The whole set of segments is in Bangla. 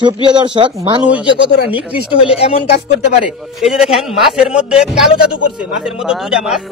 সুপ্রিয় দর্শক, মানুষ যে কতটা নিকৃষ্ট হলে এমন কাজ করতে পারে। এই যে দেখেন, মাছের মধ্যে কালো জাদু করছে। মাছের মধ্যে দুইটা মাছ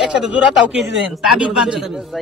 একসাথে জোড়া, তাও কেজি দেখেন তাবিজ বাঁধছে।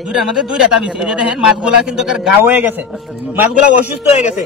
দুইটার মধ্যে দুইটা তাবিজ। এই যে দেখেন, মাছগুলা কিন্তু ঘা হয়ে গেছে, মাছগুলা অসুস্থ হয়ে গেছে।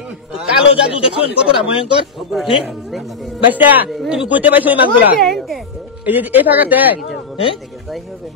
কালো জাদু দেখুন কতটা ভয়ঙ্কর। বাচ্চা, তুমি কইতে পাইছো ওই মাছগুলা? এই যে এই ফাঁকাতে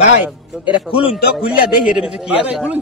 ভাই, এটা খুলুন তো, খুললা দেখি এর ভিতরে কি আছে। খুলুন।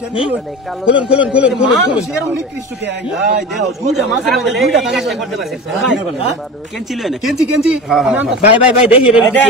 ভাই দেখি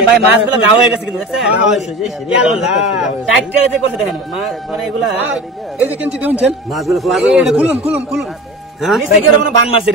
ভাই, মাছগুলো গা হয়ে গেছে কিন্তু মানে এগুলা এই যে কেঞ্চি দেখুন মাছগুলো খুলুন। বান মারছে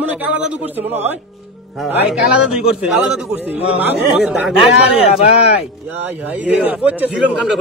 মনে হয়, কালা জাদু করছে মনে হয়। ভাই কালা জাদু করছে।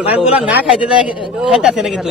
মাছগুলা না খাইতে যায়, খাইতেছে না কিন্তু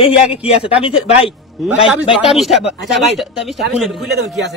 দেখি আগে কি আছে তাবিজ। ভাই তাবিজটা খুলে দেবেন, কি আছে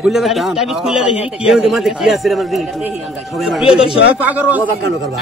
তাবিজ খুলে দেখি কি আছে।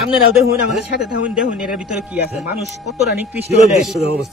আপনারাও দেখুন, আমাদের সাথে থাকুন, দেখুন এর ভিতরে কি আছে। মানুষ কতটা নিকৃষ্ট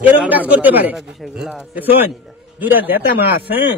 এরকম কাজ করতে পারে। শোন, দুইটা দেতা মাছ, হ্যাঁ,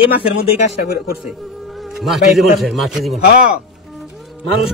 এই মাছের মধ্যে এই কাজটা করছে। মানুষ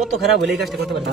কত খারাপ হলে এই কাজটা করতে পারে।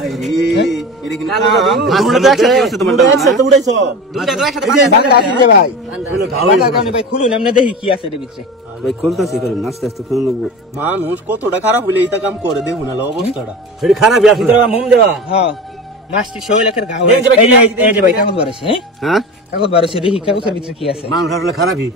ভাই খুলুন, আমরা দেখি কি আছে এর ভিতরে। ভাই খুলতেছি, আস্তে আস্তে খুলুন। মানুষ কতটা খারাপ হলে এইটা কাম করে, দেখুন অবস্থাটা খারাপ। মন দেওয়া, হ্যাঁ, মাছটি 100 লাখের ঘা। এই যে ভাই কাগজ বাড়ছে, হ্যাঁ কাগজ বাড়ছে, দেখি কাগজের ভিতরে কি আছে। মানুষ আসলে খারাপই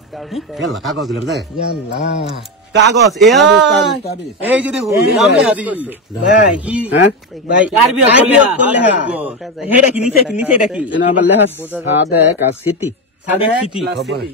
কাগজ দিলাম কাগজ। এই যে দেখুন,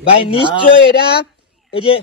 ভাই নিশ্চয় এটা এই যে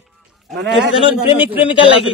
প্রেমিক প্রেমিকার লাগে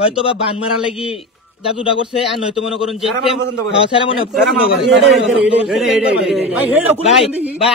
হয়তো বা বান মারা লাগি জাদুটা করছে, আর নয়তো মনে করুন যে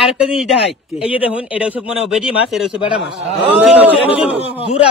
আরেকটা জিনিস দেখাই। এই যে দেখুন, এটা হচ্ছে মনে হয় বেডি মাছ, এটা হচ্ছে বেড়া মাছ। জোড়া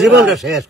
জীবনটা শেষ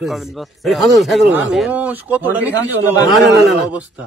অবস্থা।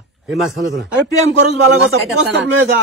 প্রেম করস ভালো কথা, প্রস্তাব লয়ে যা,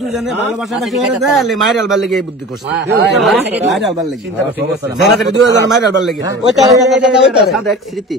দুজনে ভালোবাসা মাইরাল বার লেগে বুদ্ধি করছে। সাদেক স্মৃতি,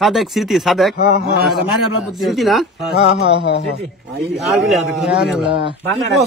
সাদেক স্মৃতি না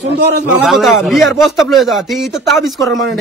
সুন্দর বিয়ার প্রস্তাব লয়ে যা, তুই তো তাবিজ করার মানে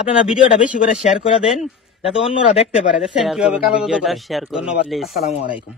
আপনারা ভিডিওটা বেশি করে শেয়ার করে দেন, যাতে অন্যরা দেখতে পারে। দেখছেন কিভাবে কালো জাদু করে। ধন্যবাদ, আসসালামু আলাইকুম।